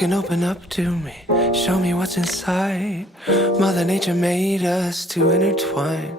can open up to me, show me what's inside. Mother Nature made us to intertwine.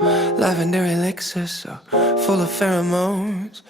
Lavender elixir so full of pheromones.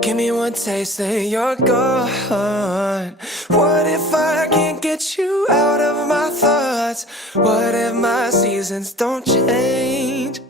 Give me one taste, then you're gone. What if I can't get you out of my thoughts? What if my seasons don't change?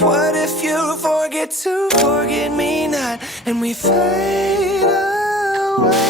What if you forget to forget me not, and we fade away?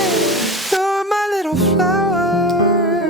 You're my little flower,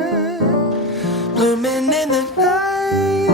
blooming in the night,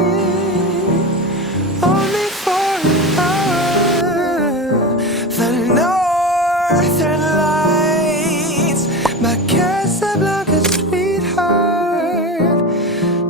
only for an hour. The northern lights, my Casablanca sweetheart,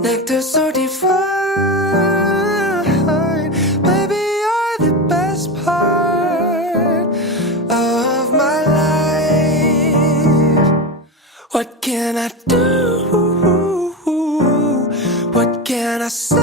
nectar so divine. What can I do? What can I say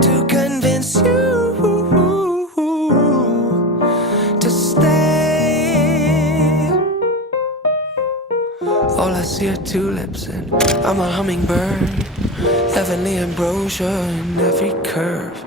to convince you to stay? All I see are tulips and I'm a hummingbird. Heavenly ambrosia in every curve.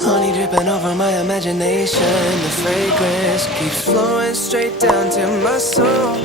Honey dripping over my imagination. The fragrance keeps flowing straight down to my soul.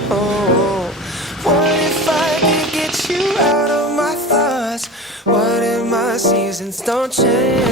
What if I can't get you out of my thoughts? What if my seasons don't change?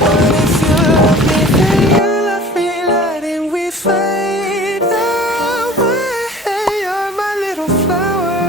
What if you love me, then you love me, letting we fade away? You're my little flower,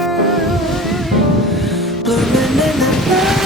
blooming in the night,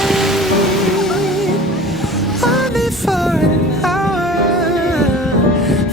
for an hour.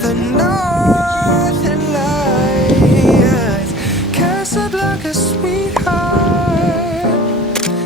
The northern lights, Casablanca sweetheart,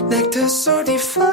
nectar so divine.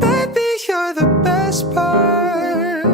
Baby, you're the best part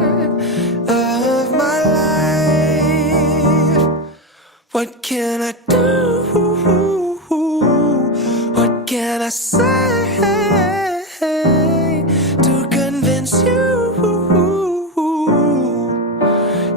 of my life. What can I do? What can I say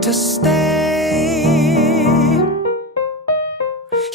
to stay?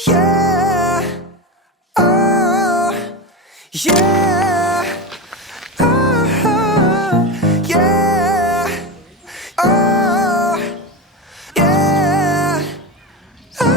Yeah, oh, yeah, oh, yeah, oh, yeah, oh.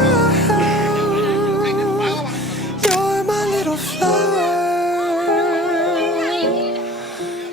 You're my little flower,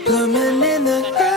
blooming in the night,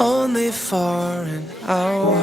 only for an hour.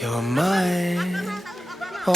You're mine, oh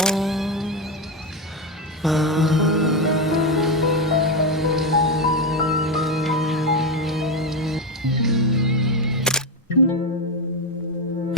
mine.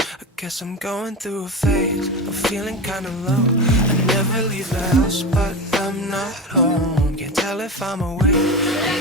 I guess I'm going through a phase of feeling kinda low. I never leave the house, but I'm not home. Can't tell if I'm awake or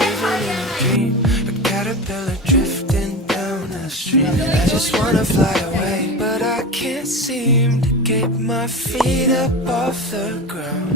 even in a dream. A caterpillar drifting down the street. I just wanna fly away, but I can't seem to get my feet up off the ground.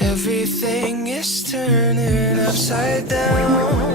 Everything is turning upside down.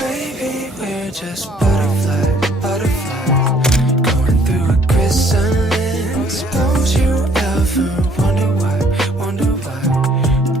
Maybe we're just butterflies, butterflies, going through a chrysalis. Don't you ever wonder why, wonder why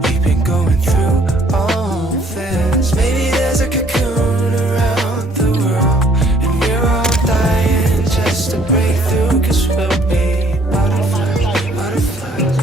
we've been going through all this? Maybe there's a cocoon around the world, and we're all dying just to break through, 'cause we'll be butterflies, butterflies,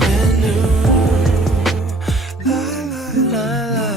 brand new. La la la la.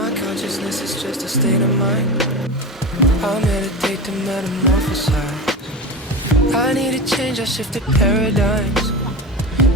My consciousness is just a state of mind. I'll meditate to metamorphosize. I need a change, I shifted paradigms.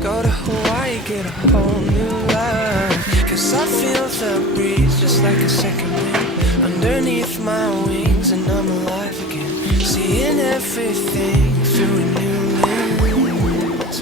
Go to Hawaii, get a whole new life. 'Cause I feel the breeze just like a second wind underneath my wings, and I'm alive again, seeing everything through a new lens.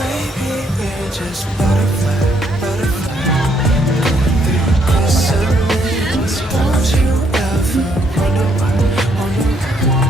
Maybe we're just butterflies, butterflies, going through a chrysalis. Don't you ever wonder why, wonder why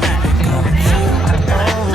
we've been going through all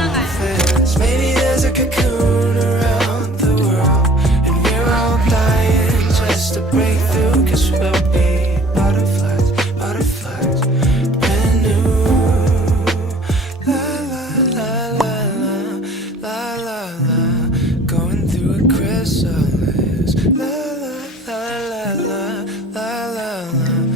this? Maybe there's a cocoon around the world, and we're all dying just to break through, 'cause we'll be butterflies.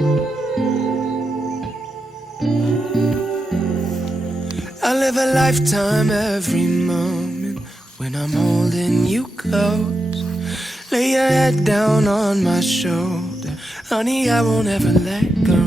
I live a lifetime every moment when I'm holding you close. Lay your head down on my shoulder, honey, I won't ever let go.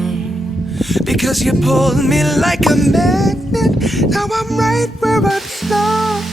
Because you pulled me like a magnet, now I'm right where I belong.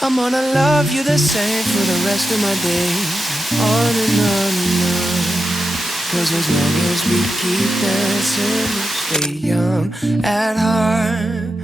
I'm gonna love you the same for the rest of my days, on and on and on. 'Cause as long as we keep dancing, we'll stay young at heart.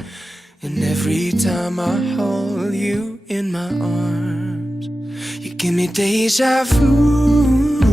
And every time I hold you in my arms, you give me deja vu,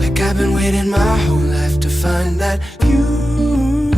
like I've been waiting my whole life to find that view.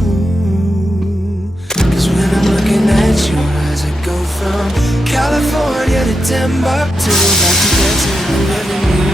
'Cause when I'm looking at your eyes, I go from California to Timbuktu, back to dancing in the living room.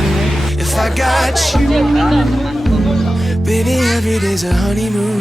If I got you, baby, every day's a honeymoon.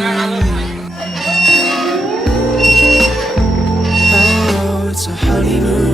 Oh, it's a honeymoon.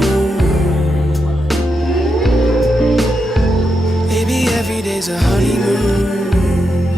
Baby, every day's a honeymoon.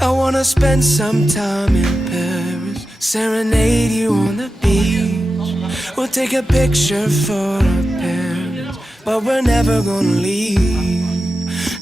I wanna spend some time in Paris, serenade you on the beach. We'll take a picture for our parents, but we're never gonna leave.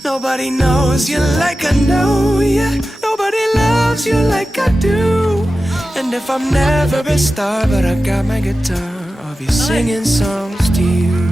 Nobody knows you like I know you. Nobody loves you like I do. And if I'm never a star, but I got my guitar, I'll be singing songs to you.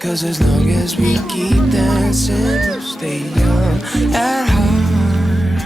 'Cause as long as we keep dancing, we'll stay young at heart.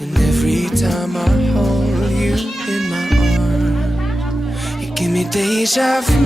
And every time I hold you in my arms, you give me deja vu,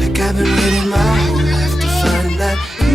like I've been waiting my whole life to find that you.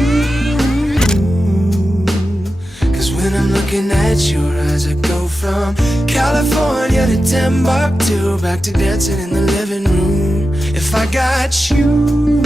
'Cause when I'm looking at your eyes, I go from California to Timbuktu, back to dancing in the living room. If I got you,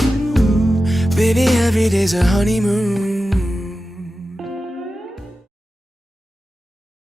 baby, every day's a honeymoon.